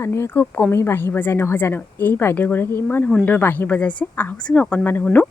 মানুহে খুব কমেই বাঁহী বজায় নহয় জানো এই বাইদেউগৰাকী ইমান সুন্দৰ বাঁহী বজাইছে আহকচোন অকণমান শুনো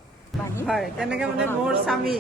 হয় তেনেকৈ মানে মোৰ স্বামী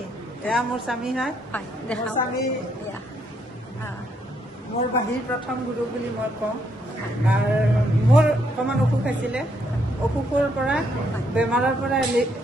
এয়া মোৰ স্বামী হয় মোৰ স্বামী মোৰ বাঁহীৰ প্ৰথম গুৰু বুলি মই কওঁ আৰু মোৰ অকণমান অসুখ আছিলে অসুখৰ পৰা বেমাৰৰ পৰা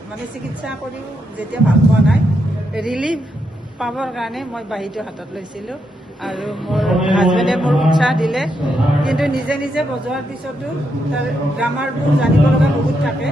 মানে চিকিৎসা কৰিও যেতিয়া ভাল পোৱা নাই ৰিলিফ পাবৰ কাৰণে মই বাঁহীটো হাতত লৈছিলোঁ আৰু মোৰ হাজবেণ্ডে মোৰ উৎসাহ দিলে কিন্তু নিজে নিজে বজোৱাৰ পিছতো তাৰ গ্ৰামাৰবোৰ জানিব লগা বহুত থাকে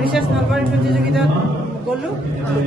ৰিচাৰ্চ নলবাৰী প্ৰতিযোগিতাত গ'লোঁ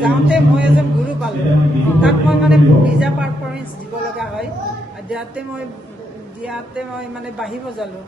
যাওঁতে মই এজন গুৰু পালোঁ তাক মই মানে নিজা পাৰফৰ্মেঞ্চ দিব লগা হয় দিয়াতে মই মানে বাঁহী বজালোঁ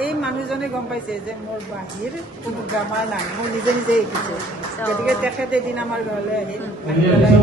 এই মানুহজনে গম পাইছে যে মোৰ বাঁহীৰ কোনো গ্ৰামাৰ নাই মই নিজে নিজে শিকিছোঁ গতিকে তেখেত এদিন আমাৰ ঘৰলৈ আহিল আহি পেলাই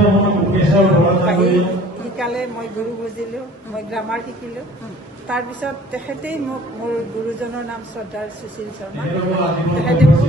বাঁহী শিকালে মই গুৰু বুজিলোঁ মই গ্ৰামাৰ শিকিলোঁ তাৰপিছত তেখেতেই মোক মোৰ গুৰুজনৰ নাম শ্ৰদ্ধাৰ সুশীল শৰ্মা তেখেতে মোক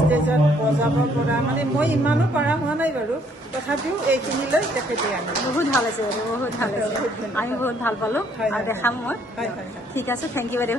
ষ্টেজত বজাব পৰা মানে মই ইমানো পৰা হোৱা নাই বাৰু তথাপিও এইখিনিলৈ তেখেতে আনে বহুত ভাল আছে বাইদেউ বহুত ভাল আছে আমি বহুত ভাল পালোঁ আৰু দেখাম মই হয় হয় ঠিক আছে থেংক ইউ বাইদেউ